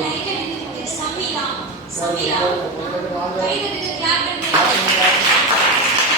समीरा समीरा कई तरह क्या करते हैं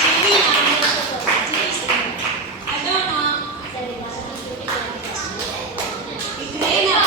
जेमिना अडोना इग्रेना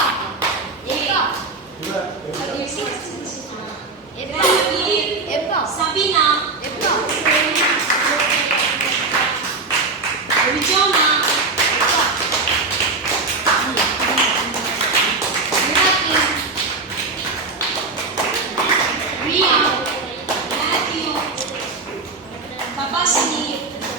एप्पा Sabina एप्पा विजोना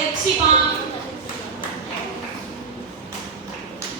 Epsiba,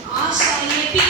Asha, Yepi,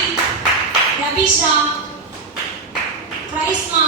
Rabisha, Chrisma,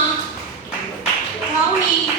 Crowley,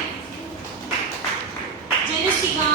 Jessica,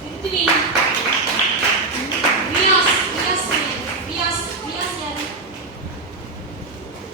Prithvi, Rias,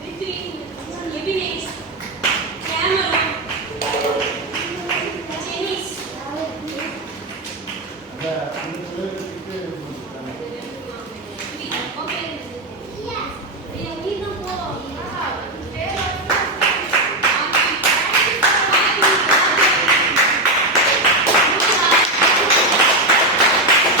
Prithvi, Yebinex.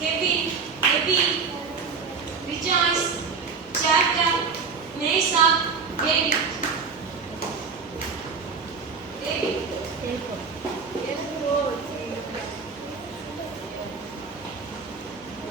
Kevin, Debbie, Rejoice, Jacob, Mesa, David.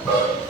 David.